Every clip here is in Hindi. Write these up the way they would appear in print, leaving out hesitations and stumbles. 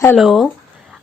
हेलो,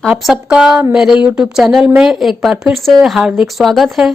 आप सबका मेरे YouTube चैनल में एक बार फिर से हार्दिक स्वागत है।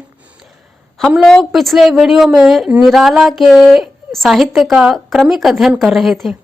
हम लोग पिछले वीडियो में निराला के साहित्य का क्रमिक अध्ययन कर रहे थे।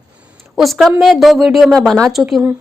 उस क्रम में 2 वीडियो मैं बना चुकी हूँ।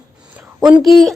उनकी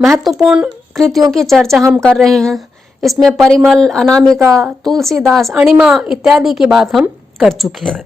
महत्वपूर्ण कृतियों की चर्चा हम कर रहे हैं। इसमें परिमल, अनामिका, तुलसीदास, अणिमा इत्यादि की बात हम कर चुके हैं।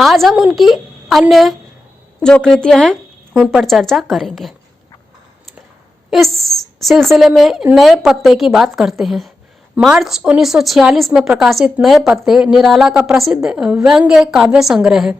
आज हम उनकी अन्य जो कृतियाँ हैं उन पर चर्चा करेंगे। इस सिलसिले में नए पत्ते की बात करते हैं। मार्च 1946 में प्रकाशित नए पत्ते निराला का प्रसिद्ध व्यंग्य काव्य संग्रह है।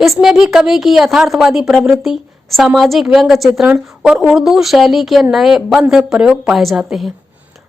इसमें भी कवि की यथार्थवादी प्रवृत्ति, सामाजिक व्यंग्य चित्रण और उर्दू शैली के नए बंध प्रयोग पाए जाते हैं।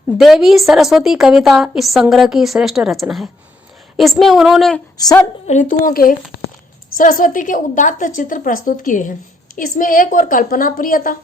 देवी सरस्वती कविता इस संग्रह की श्रेष्ठ रचना है। इसमें उन्होंने षड ऋतुओं के सरस्वती के उदात्त चित्र प्रस्तुत किए हैं। इसमें एक और कल्पना प्रियता,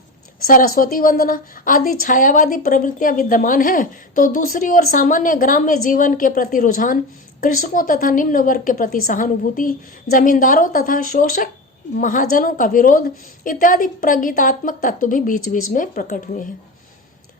सरस्वती वंदना आदि छायावादी प्रवृत्तियां विद्यमान हैं, तो दूसरी ओर सामान्य ग्राम्य जीवन के प्रति रुझान, कृषकों तथा निम्न वर्ग के प्रति सहानुभूति, जमींदारों तथा शोषक महाजनों का विरोध इत्यादि प्रगीतात्मक तत्व भी बीच बीच में प्रकट हुए हैं।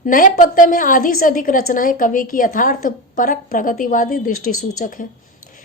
नए पत्ते में आधी से अधिक रचनाएं कवि की यथार्थ परक प्रगतिवादी दृष्टि सूचक है।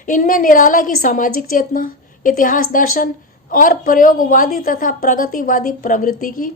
इनमें निराला की सामाजिक चेतना, इतिहास दर्शन और प्रयोगवादी तथा प्रगतिवादी प्रवृत्ति की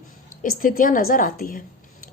स्थितियां नजर आती है।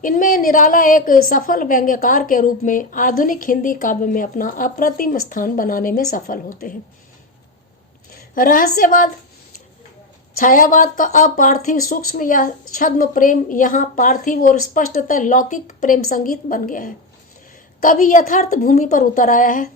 इनमें निराला एक सफल व्यंग्यकार के रूप में आधुनिक हिंदी काव्य में अपना अप्रतिम स्थान बनाने में सफल होते हैं। रहस्यवाद, छायावाद का अपार्थिव सूक्ष्म या छद्म प्रेम यहाँ पार्थिव और स्पष्टतः लौकिक प्रेम संगीत बन गया है। कवि यथार्थ भूमि पर उतर आया है।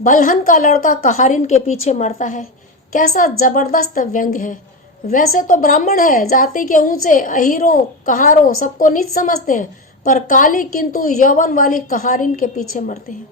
बलहन का लड़का कहारिन के पीछे मरता है। कैसा जबरदस्त व्यंग्य है। वैसे तो ब्राह्मण है, जाति के ऊंचे अहीरों कहारों सबको नीच समझते हैं, पर काली किंतु यौवन वाली कहारिन के पीछे मरते हैं।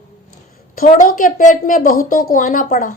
थोड़ों के पेट में बहुतों को आना पड़ा।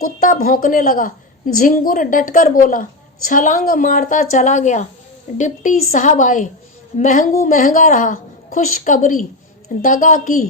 कुत्ता भौंकने लगा। झिंगुर डटकर बोला। छलांग मारता चला गया। डिप्टी साहब आए। महंगू महंगा रहा। खुशखबरी, दगा की,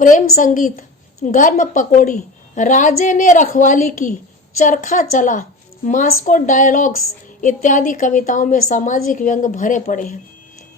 प्रेम संगीत, गर्म पकौड़ी, राजे ने रखवाली की, चरखा चला, मास्को डायलॉग्स इत्यादि कविताओं में सामाजिक व्यंग भरे पड़े हैं।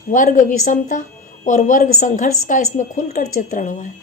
वर्ग विषमता और वर्ग संघर्ष का इसमें खुलकर चित्रण हुआ है।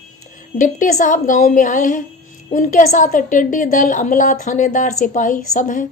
डिप्टी साहब गांव में आए हैं। उनके साथ टिड्डी दल, अमला, थानेदार, सिपाही सब हैं।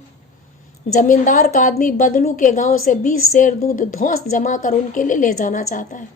जमींदार का आदमी बदलू के गांव से 20 सेर दूध धौंस जमा कर उनके लिए ले जाना चाहता है।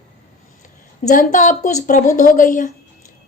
जनता अब कुछ प्रबुद्ध हो गई है।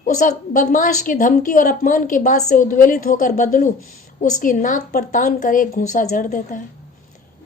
उस बदमाश की धमकी और अपमान की बात से उद्वेलित होकर बदलू उसकी नाक पर तान कर एक घूंसा जड़ देता है।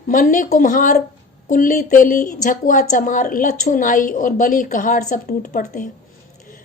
मन्नी कुम्हार, कुल्ली तेली, झकुआ चमार, लच्छू नाई और बली कहार सब टूट पड़ते हैं।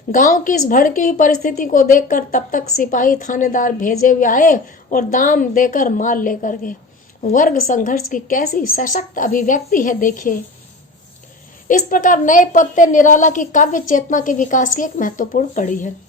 गांव की इस भड़की हुई परिस्थिति को देखकर तब तक सिपाही थानेदार भेजे हुए आए और दाम देकर माल लेकर गए। वर्ग संघर्ष की कैसी सशक्त अभिव्यक्ति है देखिए। इस प्रकार नए पत्ते निराला की काव्य चेतना के विकास की एक महत्वपूर्ण कड़ी है।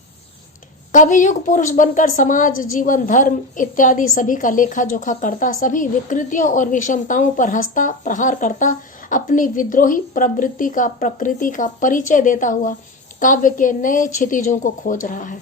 कवि युग पुरुष बनकर समाज, जीवन, धर्म इत्यादि सभी का लेखा जोखा करता, सभी विकृतियों और विषमताओं पर हंसता, प्रहार करता, अपनी विद्रोही प्रवृत्ति का, प्रकृति का परिचय देता हुआ काव्य के नए क्षितिजों को खोज रहा है।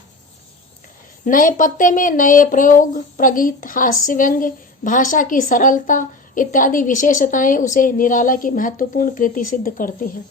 नए पत्ते में नए प्रयोग, प्रगीत, हास्य व्यंग्य, भाषा की सरलता इत्यादि विशेषताएं उसे निराला की महत्वपूर्ण कृति सिद्ध करती हैं।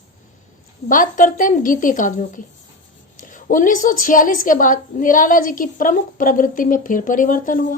बात करते हैं गीति काव्यों की। 1946 के बाद निराला जी की प्रमुख प्रवृत्ति में फिर परिवर्तन हुआ।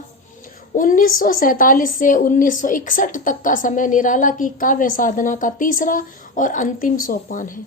1947 से 1961 तक का समय निराला की काव्य साधना का तीसरा और अंतिम सोपान है।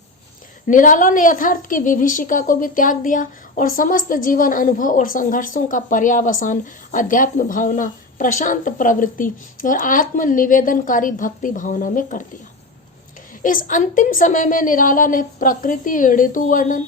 निराला ने यथार्थ की विभीषिका को भी त्याग दिया और समस्त जीवन अनुभव और संघर्षों का पर्यावसान अध्यात्म भावना, प्रशांत प्रवृत्ति और आत्म निवेदनकारी भक्ति भावना में कर दिया। इस अंतिम समय में निराला ने प्रकृति, ऋतु वर्णन,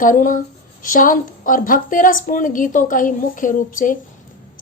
करुणा, शांत और भक्तिरसपूर्ण गीतों का ही मुख्य रूप से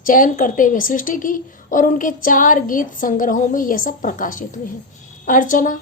चयन करते हुए सृष्टि की और उनके 4 गीत संग्रहों में ये सब प्रकाशित हुए हैं। अर्चना,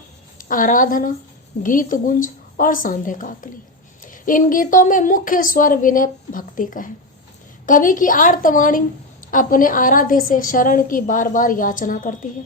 आराधना, गीत गुंज और सांध्य काकली। इन गीतों में मुख्य स्वर विनय भक्ति का है। कवि की आर्तवाणी अपने आराध्य से शरण की बार बार याचना करती है।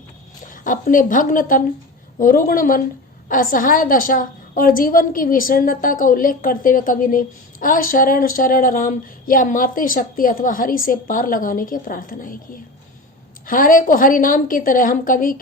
अपने भग्न तन, रुग्ण मन, असहाय दशा और जीवन की विषण्णता का उल्लेख करते हुए कवि ने अशरण शरण राम या मातृशक्ति अथवा हरि से पार लगाने की प्रार्थनाएं की है। हारे को हरि नाम की तरह हम कवि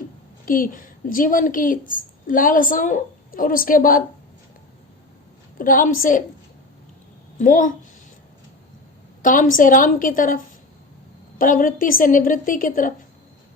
की जीवन की लालसाओं और उसके बाद राम से मोह, काम से राम की तरफ, प्रवृत्ति से निवृत्ति की तरफ,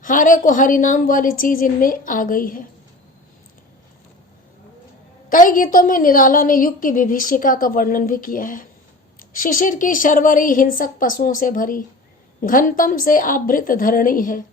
हारे को हरि नाम वाली चीज इनमें आ गई है। कई गीतों में निराला ने युग की विभीषिका का वर्णन भी किया है। शिशिर की शर्वरी हिंसक पशुओं से भरी, घनतम से आवृत धरणी है।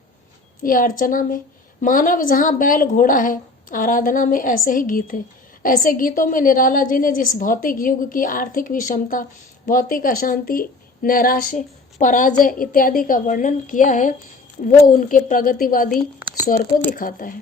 यह अर्चना में मानव जहाँ बैल घोड़ा है, आराधना में ऐसे ही गीत है। ऐसे गीतों में निराला जी ने जिस भौतिक युग की आर्थिक विषमता, भौतिक अशांति, नैराश्य, पराजय इत्यादि का वर्णन किया है, वो उनके प्रगतिवादी स्वर को दिखाता है।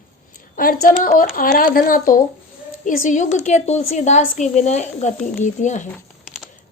अर्चना और आराधना तो इस युग के तुलसीदास की विनय गीतियाँ हैं,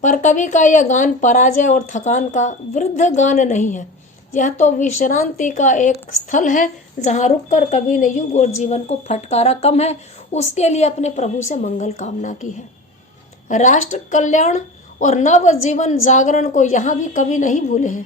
पर कवि का यह गान पराजय और थकान का वृद्ध गान नहीं है। यह तो विश्रांति का एक स्थल है, जहाँ रुककर कवि ने युग और जीवन को फटकारा कम है उसके लिए अपने प्रभु से मंगल कामना की है। राष्ट्र कल्याण और नव जीवन जागरण को यहाँ भी कवि नहीं भूले हैं।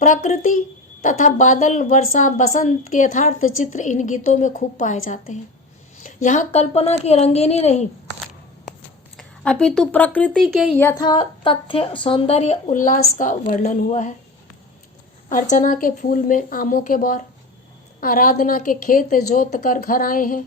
प्रकृति तथा बादल, वर्षा, बसंत के यथार्थ चित्र इन गीतों में खूब पाए जाते हैं। यहाँ कल्पना की रंगीनी नहीं, अपितु प्रकृति के यथा तथ्य सौंदर्य उल्लास का वर्णन हुआ है। अर्चना के फूल में आमों के बौर, आराधना के खेत जोत कर घर आए हैं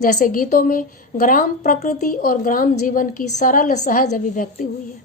जैसे गीतों में ग्राम प्रकृति और ग्राम जीवन की सरल सहज अभिव्यक्ति हुई है।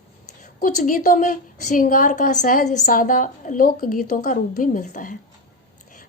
कुछ गीतों में श्रृंगार का सहज सादा लोक गीतों का रूप भी मिलता है।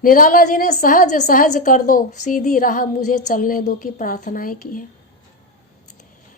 निराला जी ने सहज सहज कर दो सीधी राह मुझे चलने दो की प्रार्थनाएं की है।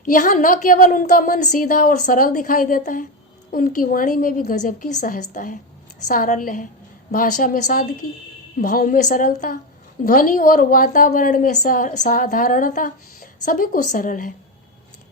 यहाँ न केवल उनका मन सीधा और सरल दिखाई देता है, उनकी वाणी में भी गजब की सहजता है, सारल्य है। भाषा में सादगी, भाव में सरलता, ध्वनि और वातावरण में साधारणता, सभी कुछ सरल है।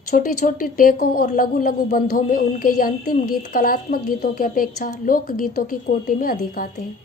छोटी छोटी टेकों और लघु लघु बंधों में उनके ये अंतिम गीत कलात्मक गीतों की अपेक्षा लोक गीतों की कोटि में अधिक आते हैं।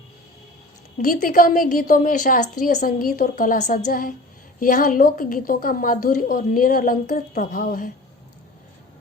गीतिका में गीतों में शास्त्रीय संगीत और कला सज्जा है। यहाँ लोक गीतों का माधुर्य और निरलंकृत प्रभाव है।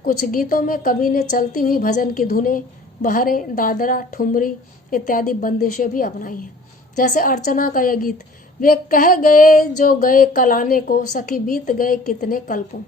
कुछ गीतों में कवि ने चलती हुई भजन की धुनें, बहरे, दादरा, ठुमरी इत्यादि बंदिशें भी अपनाई हैं। जैसे अर्चना का यह गीत, वे कह गए जो गए कल आने को, सखी बीत गए कितने कल्पों,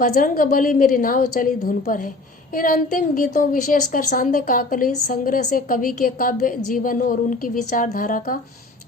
बजरंग बली मेरी नाव चली धुन पर है। इन अंतिम गीतों विशेषकर सांध्य काकली संग्रह से कवि के काव्य जीवन और उनकी विचारधारा का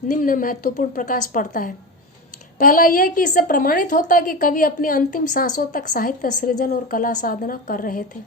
निम्न महत्वपूर्ण प्रकाश पड़ता है। पहला यह कि इससे प्रमाणित होता है कि कवि अपनी अंतिम सांसों तक साहित्य सृजन और कला साधना कर रहे थे।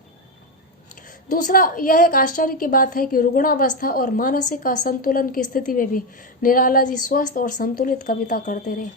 दूसरा, यह एक आश्चर्य की बात है कि रुग्णावस्था और मानसिक असंतुलन की स्थिति में भी निराला जी स्वस्थ और संतुलित कविता करते रहे।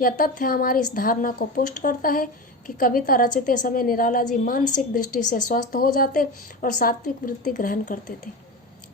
यह तथ्य हमारी इस धारणा को पुष्ट करता है कि कविता रचते समय निराला जी मानसिक दृष्टि से स्वस्थ हो जाते और सात्विक वृत्ति ग्रहण करते थे।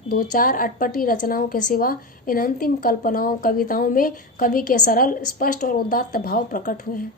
2-4 अटपटी रचनाओं के सिवा इन अंतिम कविताओं में कवि के सरल, स्पष्ट और उदात्त भाव प्रकट हुए हैं।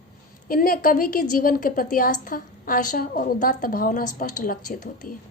इनमें कवि के जीवन के प्रति आस्था, आशा और उदात्त भावना स्पष्ट लक्षित होती है।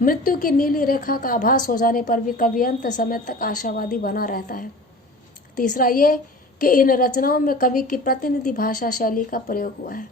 मृत्यु की नीली रेखा का आभास हो जाने पर भी कवि अंत समय तक आशावादी बना रहता है। तीसरा ये कि इन रचनाओं में कवि की प्रतिनिधि भाषा शैली का प्रयोग हुआ है।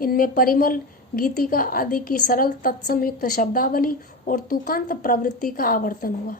इनमें परिमल, गीतिका आदि की सरल तत्समयुक्त शब्दावली और तुकांत प्रवृत्ति का आवर्तन हुआ।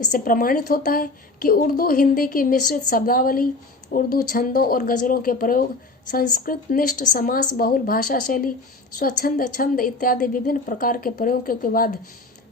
इससे प्रमाणित होता है कि उर्दू हिंदी की मिश्रित शब्दावली, उर्दू छंदों और गजलों के प्रयोग, संस्कृत निष्ठ समास बहुल भाषा शैली, स्वच्छंद छंद इत्यादि विभिन्न प्रकार के प्रयोगों के बाद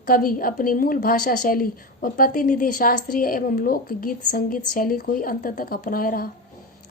कवि अपनी मूल भाषा शैली और प्रतिनिधि शास्त्रीय एवं लोक गीत संगीत शैली को ही अंत तक अपनाए रहा।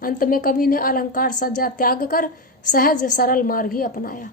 अंत में कवि ने अलंकार सज्जा त्याग कर सहज सरल मार्ग ही अपनाया।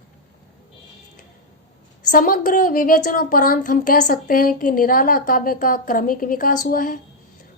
समग्र विवेचनोपरांत हम कह सकते हैं कि निराला काव्य का क्रमिक विकास हुआ है।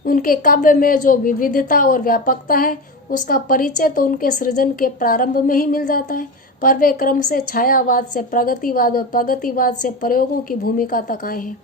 उनके काव्य में जो विविधता और व्यापकता है उसका परिचय तो उनके सृजन के प्रारंभ में ही मिल जाता है, पर वे क्रम से छायावाद से प्रगतिवाद और प्रगतिवाद से प्रयोगों की भूमिका तक आए हैं।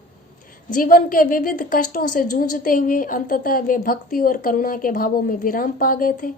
जीवन के विविध कष्टों से जूझते हुए अंततः वे भक्ति और करुणा के भावों में विराम पा गए थे।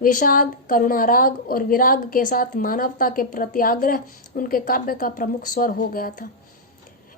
विषाद, करुणा राग और विराग के साथ मानवता के प्रति आग्रह उनके काव्य का प्रमुख स्वर हो गया था।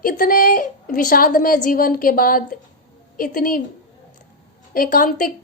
इतने विषादमय जीवन के बाद, इतनी एकांतिक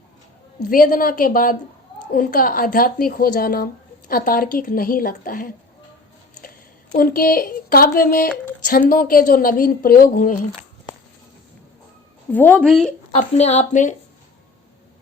वेदना के बाद उनका आध्यात्मिक हो जाना अतार्किक नहीं लगता है। उनके काव्य में छंदों के जो नवीन प्रयोग हुए हैं वो भी अपने आप में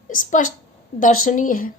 स्पष्ट दर्शनीय है।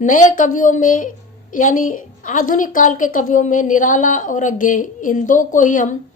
नए कवियों में यानी आधुनिक काल के कवियों में निराला और अज्ञेय, इन दो को ही हम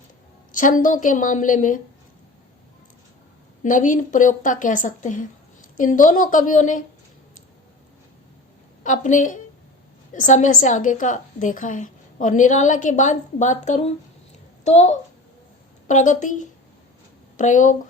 छंदों के मामले में नवीन प्रयोक्ता कह सकते हैं। इन दोनों कवियों ने अपने समय से आगे का देखा है। और निराला की बात करूं तो प्रगति, प्रयोग,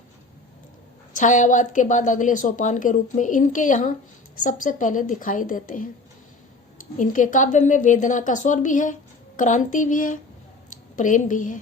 छायावाद के बाद अगले सोपान के रूप में इनके यहाँ सबसे पहले दिखाई देते हैं। इनके काव्य में वेदना का स्वर भी है, क्रांति भी है, प्रेम भी है।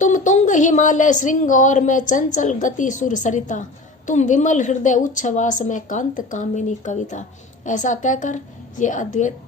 तुम तुंग हिमालय श्रृंग और मैं चंचल गति सुर सरिता, तुम विमल हृदय उच्छ्वास में कांत कामिनी कविता। ऐसा कहकर ये अद्वैत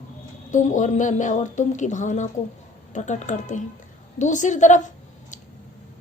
तुम और मैं और तुम की भावना को प्रकट करते हैं। दूसरी तरफ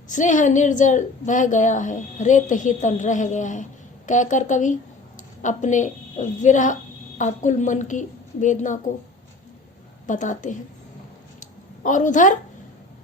स्नेह निर्जर बह गया है, रेत ही तन रह गया है कहकर कवि अपने विरह आकुल मन की वेदना को बताते हैं। और उधर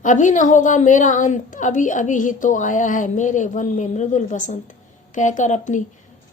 अभी न होगा मेरा अंत, अभी अभी ही तो आया है मेरे वन में मृदुल बसंत कहकर अपनी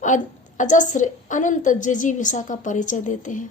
अजस्र अनंत जिजीविषा का परिचय देते हैं।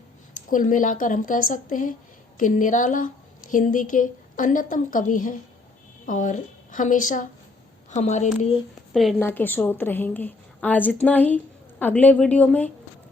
कुल मिलाकर हम कह सकते हैं कि निराला हिंदी के अन्यतम कवि हैं और हमेशा हमारे लिए प्रेरणा के स्रोत रहेंगे। आज इतना ही। अगले वीडियो में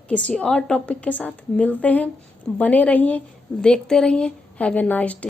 किसी और टॉपिक के साथ मिलते हैं। बने रहिए, देखते रहिए। Have a nice day.